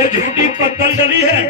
ये झूठी पत्तल डली है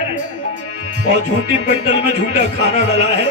और झूठी पत्तल में झूठा खाना डला है।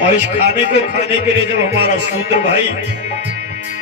और इस खाने को खाने के लिए जब हमारा शूद्र भाई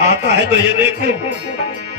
आता है तो ये देखो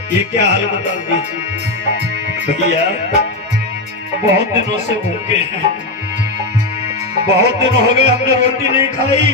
ये क्या हाल बता दी भैया। बहुत दिनों से भूखे हैं, बहुत दिन हो गए हमने रोटी नहीं खाई।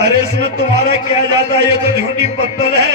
अरे इसमें तुम्हारा क्या जाता है, ये तो झूठी पत्तल है,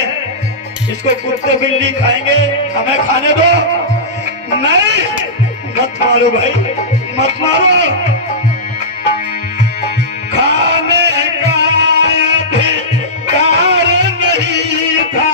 इसको कुत्ते बिल्ली खाएंगे, हमें खाने दो। नहीं, मत मारो भाई, मत मारो। खाने का अधिकार नहीं था।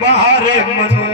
बाहरे मनु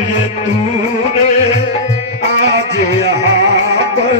ये तूने आज यहाँ पर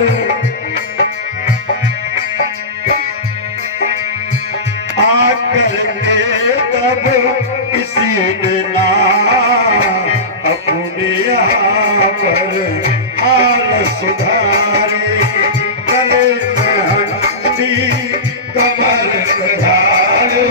आकर के तब किसी ने ना अपने यहाँ पर हाल सुधारे। गले में हंसी कमर सुधारो,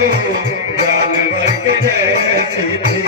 जानवर के जैसी थी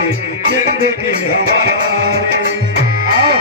जिंदगी हमारी। आओ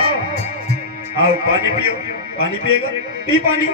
आओ पानी पियो, पानी पिएगा? पी पानी।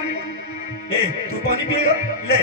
ए तू पानी पिएगा? ले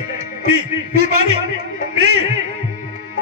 पी, पी पानी, पी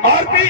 और पी।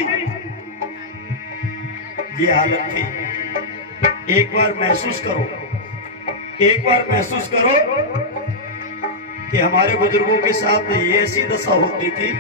ये हालत थी। एक बार महसूस करो, एक बार महसूस करो कि हमारे बुजुर्गों के साथ ये ऐसी दशा होती थी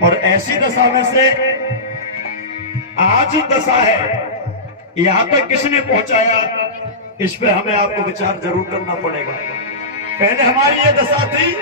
और ऐसी दशा में से आज दशा है, यहां तक किसने पहुंचाया, इस पे हमें आपको विचार जरूर करना पड़ेगा। पहले हमारी ये दशा थी,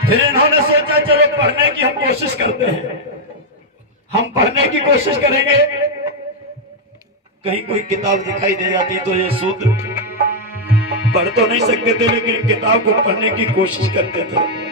फिर इन्होंने सोचा चलो पढ़ने की हम कोशिश करते हैं, हम पढ़ने की कोशिश करेंगे। कहीं कोई किताब दिखाई दे जाती तो ये शूद्र पढ़ तो नहीं सकते थे, लेकिन किताब को पढ़ने की कोशिश करते थे।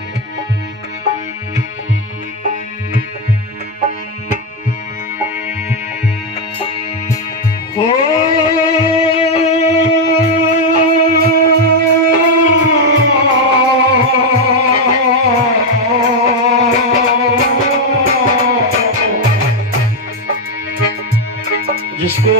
जिसको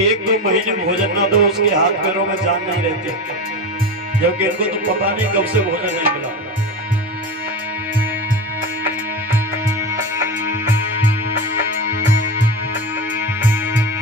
एक दो महीने भोजन ना दो उसके हाथ पैरों में जान नहीं रहती, जबकि इनको तो पता नहीं कब से भोजन नहीं मिला।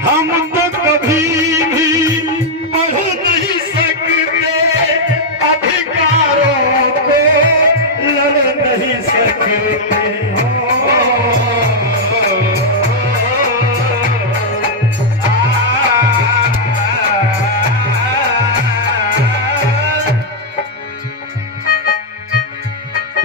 हम तो कभी भी पढ़ नहीं सकते, अधिकारों को लड़ नहीं सकते।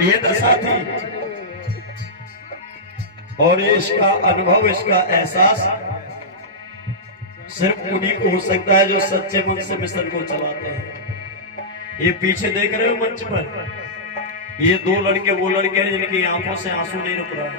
ये दशा थी और इसका अनुभव, इसका एहसास सिर्फ उन्हीं को हो सकता है जो सच्चे मन से मिशन को चलाते हैं। ये पीछे देख रहे हो मंच पर, ये दो लड़के वो लड़के हैं जिनकी आंखों से आंसू नहीं रुक रहा है,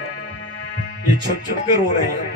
ये छुप छुप कर रो रहे हैं।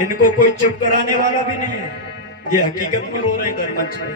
इनको कोई चुप कराने वाला भी नहीं है, ये हकीकत में रो रहे हैं मंच पर।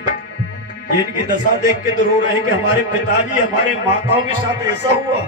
इनकी दशा देख के तो रो रहे हैं कि हमारे पिताजी, हमारे माताओं के साथ ऐसा हुआ,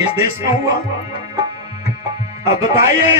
इस देश में हुआ। अब बताइए,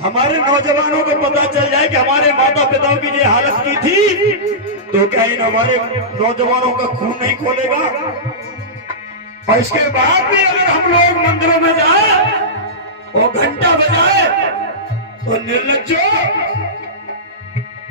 हमारे नौजवानों को पता चल जाए कि हमारे माता पिताओं की ये हालत की थी, तो क्या इन हमारे नौजवानों का खून नहीं खोलेगा? और इसके बाद भी अगर हम लोग मंदिरों में जाए और घंटा बजाए तो निर्लज्जो,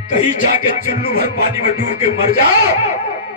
कहीं जाके चुल्लू भर पानी में डूब के मर जाओ।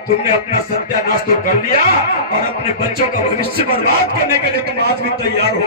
तुमने अपना सत्यानाश तो कर लिया और अपने बच्चों का भविष्य बर्बाद करने के लिए तुम आज भी तैयार हो।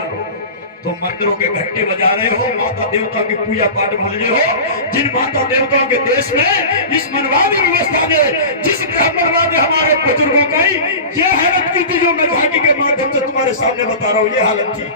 तुम मंदिरों के घंटे बजा रहे हो, माता देवताओं की पूजा पाठ में लगे हो। जिन माता देवताओं के देश में इस मनवादी व्यवस्था ने, जिस ब्राह्मणवाद ने हमारे बुजुर्गों का ही ये हालत की थी, जो मैं झांकी के माध्यम से तुम्हारे सामने बता रहा हूँ, ये हालत थी।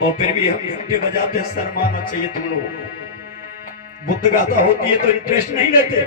और फिर भी हम घंटे बजाते, शर्माना चाहिए तुम लोग। बुद्ध गाथा होती है तो इंटरेस्ट नहीं लेते,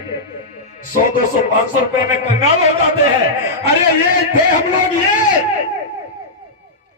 100, 200, 500 रुपए में कंगाल हो जाते हैं। अरे ये थे हम लोग, ये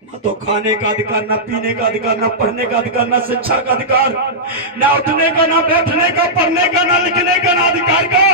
न तो खाने का अधिकार, न पीने का अधिकार, न पढ़ने का अधिकार, न शिक्षा का अधिकार, न उठने का, न बैठने का, पढ़ने का, न लिखने का, न अधिकार का।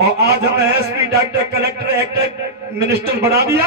और आज हमें SP, doctor, collector, actor, minister बना दिया।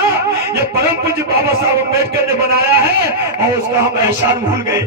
ये परम पूज्य बाबा साहब अम्बेडकर ने बनाया है और उसका हम एहसान भूल गए।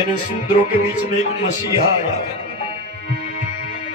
इन शूद्रों के बीच में एक मसीहा आया।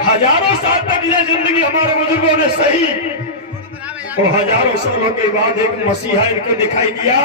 हजारों साल तक ये जिंदगी हमारे बुजुर्गों ने सही, और हजारों सालों के बाद एक मसीहा इनको दिखाई दिया।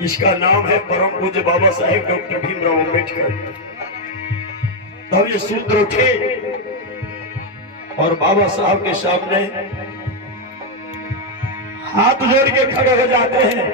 इसका नाम है परम पूज्य बाबा साहेब डॉक्टर भीमराव अम्बेडकर। तब ये शूद्र उठे और बाबा साहब के सामने हाथ जोड़ के खड़े हो जाते हैं।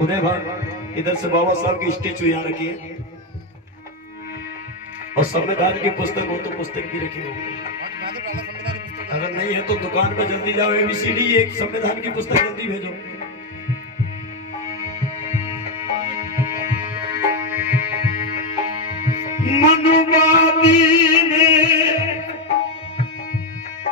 उदय भाई इधर से बाबा साहब की स्टेचू यहाँ रखी है, और संविधान की पुस्तक हो तो पुस्तक भी रखी होगी। अगर नहीं है तो दुकान पर जल्दी जाओ, ABCD एक संविधान की पुस्तक जल्दी भेजो। मनुवादी ने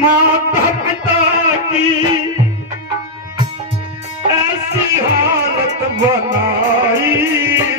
माता पिता की ऐसी हालत बनाई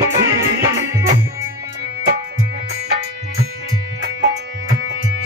थी,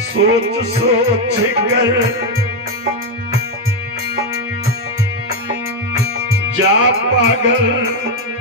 सोच सोच कर जा पागल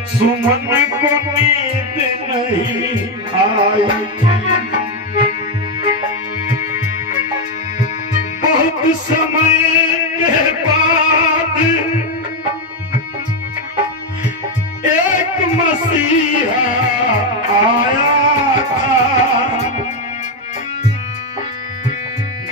सुमन को नींद नहीं आई थी। बहुत समय के बाद एक मसीहा आया था।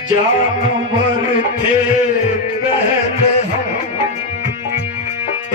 जानवर थे पहले हम,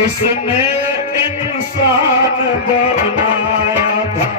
इसने इंसान बनाया था,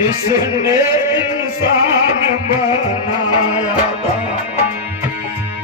इसने इंसान बनाया था।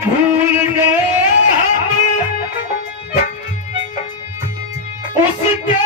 भूल गए हम उसके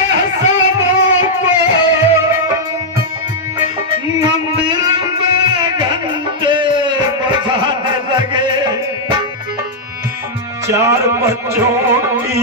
एहसानों को, मंदिर में घंटे बजाने लगे। 4 बच्चों की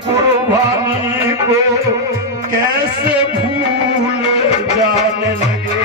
कुर्बानी को कैसे भूल जाने लगे,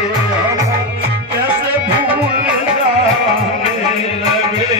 कैसे भूल जाने लगे,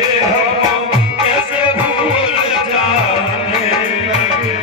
कैसे भूल जाने लगे।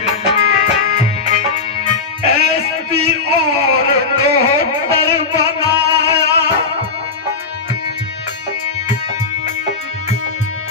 एसपी और डॉक्टर बनाया,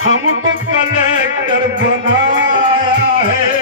हमको कलेक्टर बनाया है।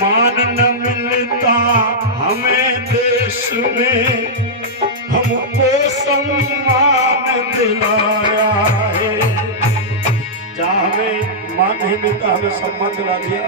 मान न मिलता हमें देश में, हमको सम्मान दिलाया है। जहाँ हमें मान नहीं मिलता हमें सम्मान दिला दिया।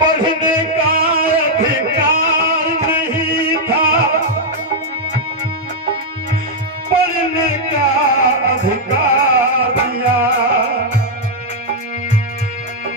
पढ़ने का अधिकार नहीं था, पढ़ने का अधिकार दिया,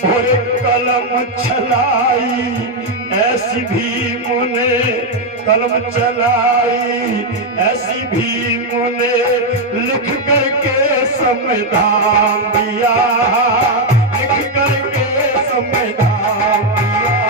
और कलम चलाई ऐसी भीम ने, कलम चलाई ऐसी भीम ने, लिख करके संविधान दिया, लिख करके संविधान दिया,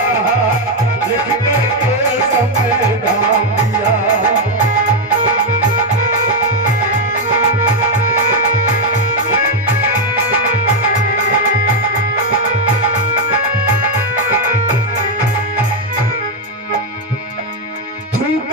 लिख करके संविधान दिया।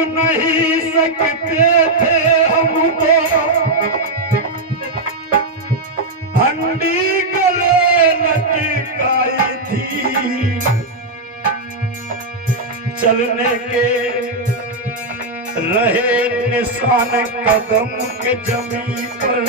नहीं सकते थे हम तो, हंडी गले लटकाई थी। चलने के रहे निशान कदम के जमीन पर,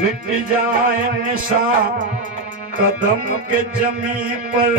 मिट जाए निशान कदम के जमीन पर।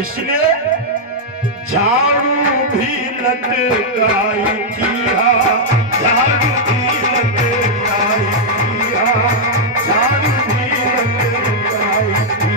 इसलिए झाड़ू भी लटकाई थी, झाड़ू भी लटकाई थी, झाड़ू भी लटकाई थी।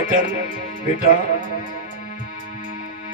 अटल बेटा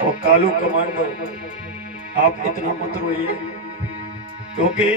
और कालू कमांडो, आप इतना मत रोइए, क्योंकि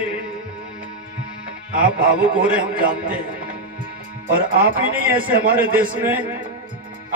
आप भावुक हो रहे हम जानते हैं। और आप ही नहीं, ऐसे हमारे देश में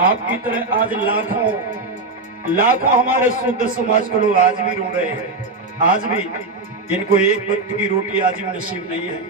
आपकी तरह आज लाखों हमारे शुद्ध समाज के लोग आज भी रो रहे हैं। आज भी इनको एक वक्त की रोटी आज भी नसीब नहीं है।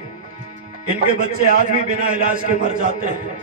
इनके बच्चे आज भी बिना इलाज के मर जाते हैं।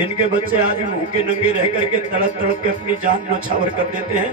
इनके बच्चे आज भी भूखे नंगे रह करके तड़प तड़प के अपनी जान न्यौछावर कर देते हैं।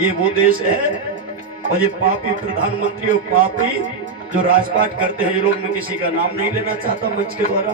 ये वो देश है, और ये पापी प्रधानमंत्री और पापी जो राजपाट करते हैं, ये लोग, मैं किसी का नाम नहीं लेना चाहता मंच के द्वारा,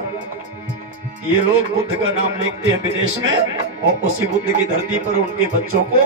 ये लोग बुद्ध का नाम लिखते हैं विदेश में और उसी बुद्ध की धरती पर उनके बच्चों को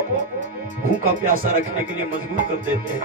भूखा प्यासा रखने के लिए मजबूर कर देते हैं।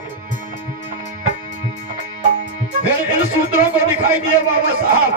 फिर इन सूत्रों को दिखाई दिए बाबा साहब,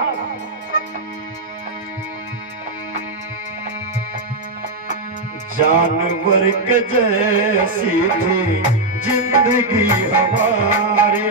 जानवर के जैसी थी जिंदगी हमारे,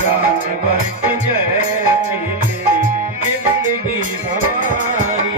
जानवर के जैसी थी जिंदगी हमारी,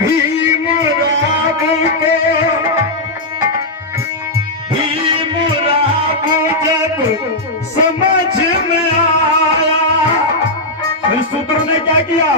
भीम राम जब समझ में आया, इस सूत्र ने क्या किया,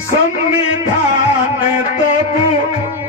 संविधान तब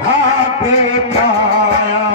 हाथ उठाया,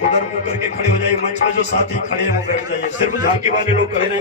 उधर मुंह करके खड़े हो जाइए, मंच में जो साथी खड़े हैं वो बैठ जाइए, सिर्फ झांकी वाले लोग खड़े रहे।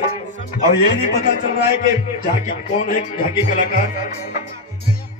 और ये नहीं पता चल रहा है कि झांकी कौन है, झांकी कलाकार,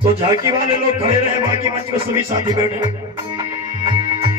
तो झांकी वाले लोग खड़े रहे, बाकी मंच में सभी साथी बैठे।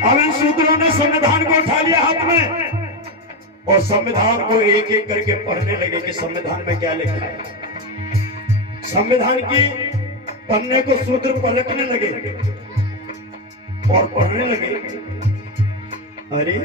अब इन सूत्रों ने संविधान को उठा लिया हाथ में और संविधान को एक एक करके पढ़ने लगे कि संविधान में क्या लिखा है। संविधान की पन्ने को सूत्र पलटने लगे और पढ़ने लगे। अरे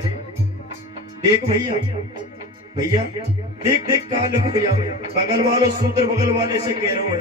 देख भैया देख कहा लिखो भैया, बगल वालों सूत्र बगल वाले से कह रहे हो,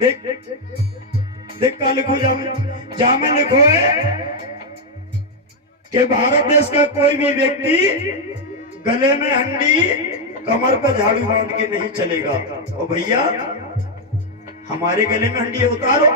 देख कहा लिखो, जामे लिखो है कि भारत देश का कोई भी व्यक्ति गले में हंडी कमर पर झाड़ू बांध के नहीं चलेगा। और भैया हमारे गले में हंडी उतारो,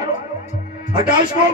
हटाओ इसको।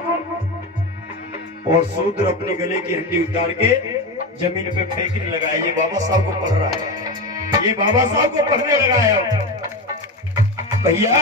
और शूद्र अपने गले की हंडी उतार के जमीन पे फेंकने लगा है। ये बाबा साहब को पढ़ रहा है, ये बाबा साहब को पढ़ने लगा है। भैया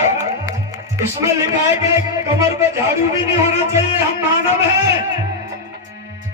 इसमें लिखा है कि कमर पे झाड़ू भी नहीं होना चाहिए, हम मानव हैं,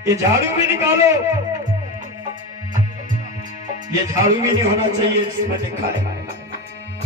ये झाड़ू भी निकालो, ये झाड़ू भी नहीं होना चाहिए। इसमें लिखा है,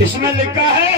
इसमें लिखा है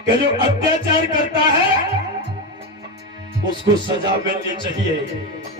कि जो अत्याचार करता है उसको सजा मिलनी चाहिए,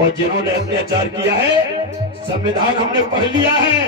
और जिन्होंने अत्याचार किया है संविधान हमने पढ़ लिया है,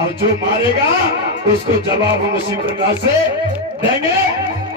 और जो मारेगा उसको जवाब हम उसी प्रकार से देंगे,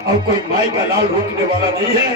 और कोई माई का लाल रोकने वाला नहीं है।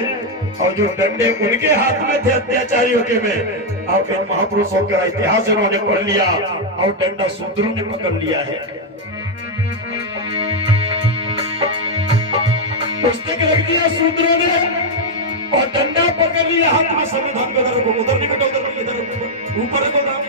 और जो डंडे उनके हाथ में थे अत्याचारियों के में, और इन महापुरुषों का इतिहास इन्होंने पढ़ लिया और डंडा शूद्रों ने पकड़ लिया है। पुस्तक रख दिया शूद्रों ने और डंडा पकड़ लिया हाथ में। संविधान का रखो, उधर नहीं बेटा, उधर नहीं, इधर ऊपर रखो नाम,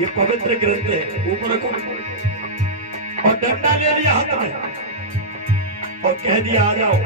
ये पवित्र ग्रंथ है, ऊपर रखो। और डंडा ले लिया हाथ में और कह दिया आ जाओ,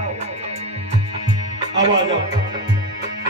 अब आ जाओ,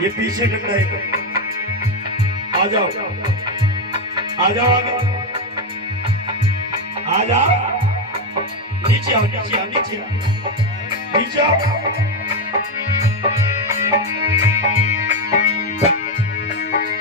ये पीछे डंडा है, आ जाओ आ जाओ आ जाओ, नीचे आओ नीचे आओ नीचे आओ नीचे आओ।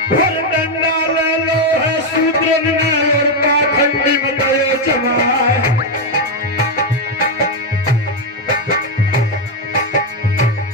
फिर डंडा ले लो है शूद्र ने लड़का ठंडी में दो जमाए।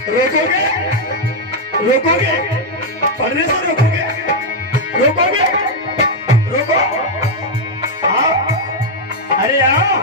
रोकोगे रोकोगे पढ़ने से रोकोगे रोकोगे रोको, आओ, अरे आओ।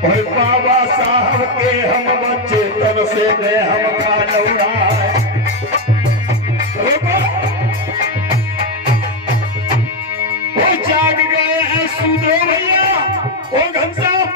और बाबा साहब के हम बच्चे तब से थे हम खा लौड़ाए। रोको, वो जाग गए हैं सूदो भैया, ओ घनश्याम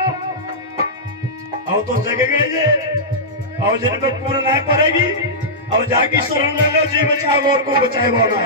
आओ तो जग गए जे, और जिनको पूर्ण प्रजा की शरण ले लो, जी बचाओ और को बचाए बोला।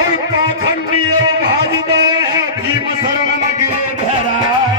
और पाखंडी भाज दे भीम शरण न गिरे भैराए।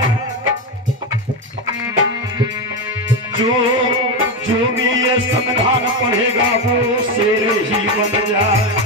जो भी ये संविधान पढ़ेगा वो शेर ही बन जाए।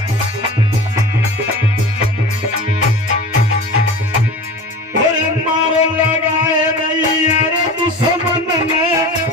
मारो लगाए नहीं यार दुश्मन ने,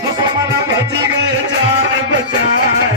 दुश्मन बच गए जान बचाए।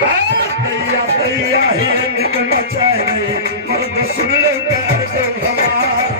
दैया दैया ही निकल बचाए नहीं, मर्द सुन कर दो भगवान।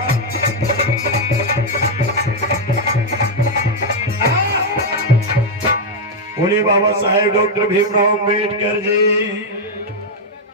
बोले बाबा साहेब डॉक्टर भीमराव अम्बेडकर जी,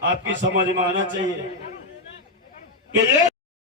आपकी समझ में आना चाहिए कि